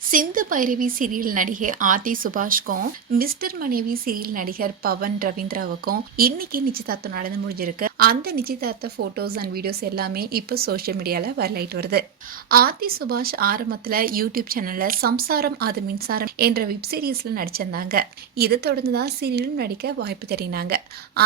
Sindhu Bhairavi serial நடிகை Aarthi சுபாஷ்க்கும் mister மனைவி serial நடிகர் பவன் ரவீந்திராவுக்கும் இன்னைக்கு நிச்சயதார்த்தம் நடந்து முடிஞ்சிருக்கு. அந்த நிச்சயதார்த்த போட்டோஸ் அண்ட் வீடியோஸ் எல்லாமே இப்போ சோஷியல் மீடியால வரலாயிட்டு வருது. ஆர்த்தி சுபாஷ் ஆரம்பத்துல யூடியூப் சேனல்ல சம்சாரம் அது மின்சாரம் என்ற வெப் சீரிஸ்ல நடிச்சிருந்தாங்க. இதை தொடர்ந்து தான் சீரியலும் நடிக்க வாய்ப்பு தெரியினாங்க.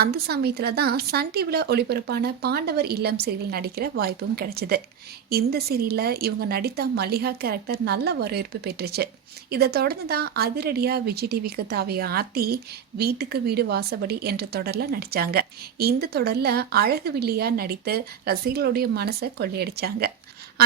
அந்த சமயத்துல தான் சன் டிவில ஒளிபரப்பான பாண்டவர் இல்லம் சீரியல் நடிக்கிற வாய்ப்பும் கிடைச்சது. இந்த சீரியல்ல இவங்க நடித்த மல்லிகா கேரக்டர் நல்ல வரவேற்பு பெற்றுச்சு. இதை தொடர்ந்து தான் அதிரடியா விஜய் டிவிக்கு தாவிய ஆர்த்தி வீட்டுக்கு வீடு வாசப்படி என்ற தொடர்ல நடிச்சாங்க. இந்த தொடர்ல அழகு வில்லியா நடித்து ரசிகர்களுடைய மனசை கொள்ளையடிச்சாங்க.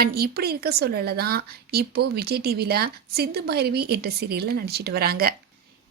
அண்ட் இப்படி இருக்க சொல்லல தான் இப்போ விஜய் டிவில சிந்து பைரவி என்ற சீரியல்ல நடிச்சிட்டு வராங்க.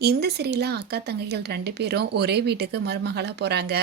இந்த சீரியல்ல அக்கா தங்கைகள் 2 பேரும் ஒரே வீட்டுக்கு மருமகளா போறாங்க.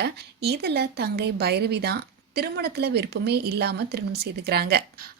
இதுல தங்கை பைரவி தான் திருமணத்துல விருப்பமே இல்லாம திருமணம் செய்துக்கிறாங்க.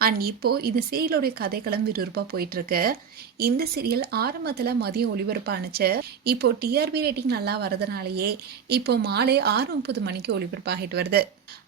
அண்ட் இப்போ இந்த சீரியலுடைய கதைக்களம் விறுவிறுப்பா போயிட்டு இருக்கு. இந்த சீரியல் ஆரம்பத்துல மதியம் ஒளிபரப்பானுச்சு. இப்போ டிஆர்பி ரேட்டிங் நல்லா வரதுனாலயே இப்போ மாலை 6:30 மணிக்கு ஒளிபரப்பாகிட்டு வருது.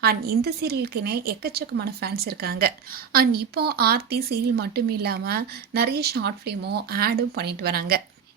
அண்ட் இந்த சீரியலுக்குன்னே எக்கச்சக்கமான ஃபேன்ஸ் இருக்காங்க. அண்ட் இப்போ ஆர்த்தி சீரியல் மட்டும் இல்லாம நிறைய ஷார்ட் ஃபிலிமும் ஆடும் பண்ணிட்டு வராங்க.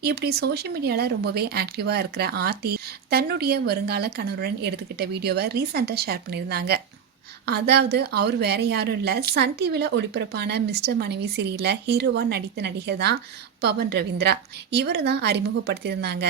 இப்படி சோஷியல் மீடியாவில் ரொம்பவே ஆக்டிவாக இருக்கிற ஆர்த்தி தன்னுடைய வருங்கால கணவருடன் எடுத்துக்கிட்ட வீடியோவை ரீசெண்டாக ஷேர் பண்ணியிருந்தாங்க. அதாவது அவர் வேற யாரும் இல்லை, சன் டிவியில் ஒளிபரப்பான மிஸ்டர் மனைவி சீரியலில் ஹீரோவாக நடித்த நடிகர் தான் பவன் ரவீந்திரா. இவர் தான் அறிமுகப்படுத்தியிருந்தாங்க.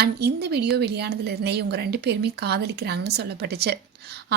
அண்ட் இந்த வீடியோ வெளியானதுலேருந்தே இவங்க 2 பேருமே காதலிக்கிறாங்கன்னு சொல்லப்பட்டுச்சு.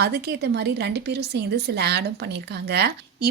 அதுக்கேற்ற மாதிரி 2 பேரும் சேர்ந்து சில ஆடும் பண்ணியிருக்காங்க.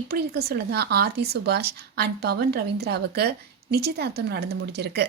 இப்படி இருக்க சொல்லதான் ஆர்த்தி சுபாஷ் அண்ட் பவன் ரவீந்திராவுக்கு நிச்சயதார்த்தம் நடந்து முடிஞ்சிருக்கு.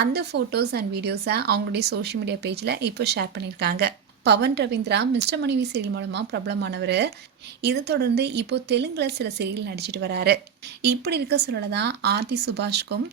அந்த ஃபோட்டோஸ் அண்ட் வீடியோஸை அவங்களுடைய சோஷியல் மீடியா பேஜில் இப்போ ஷேர் பண்ணியிருக்காங்க. பவன் ரவீந்திரா மிஸ்டர் மனைவி சீரியல் மூலமாக பிரபலமானவர். இதை தொடர்ந்து இப்போ தெலுங்குல சில சீரியல் நடிச்சிட்டு வராரு. இப்படி இருக்க சொல்லதான் ஆர்த்தி சுபாஷ்க்கும்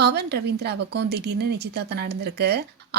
பவன் ரவீந்திராவுக்கும் திடீர்னு நிச்சயதார்த்தம் நடந்திருக்கு.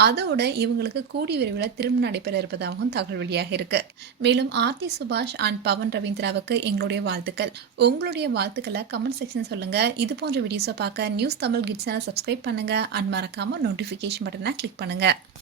அதோட இவங்களுக்கு கூடிய விரைவில் திருமணம் நடைபெற இருப்பதாகவும் தகவல் வெளியாக இருக்கு. மேலும் ஆர்த்தி சுபாஷ் அண்ட் பவன் ரவீந்திராவுக்கு எங்களுடைய வாழ்த்துக்கள். உங்களுடைய வாழ்த்துக்களை கமெண்ட் செக்ஷன் சொல்லுங்க. இது போன்ற வீடியோஸை பார்க்க news Tamil kids channel subscribe பண்ணுங்க. அண்ட் மறக்காம நோட்டிஃபிகேஷன் பட்டனை கிளிக் பண்ணுங்க.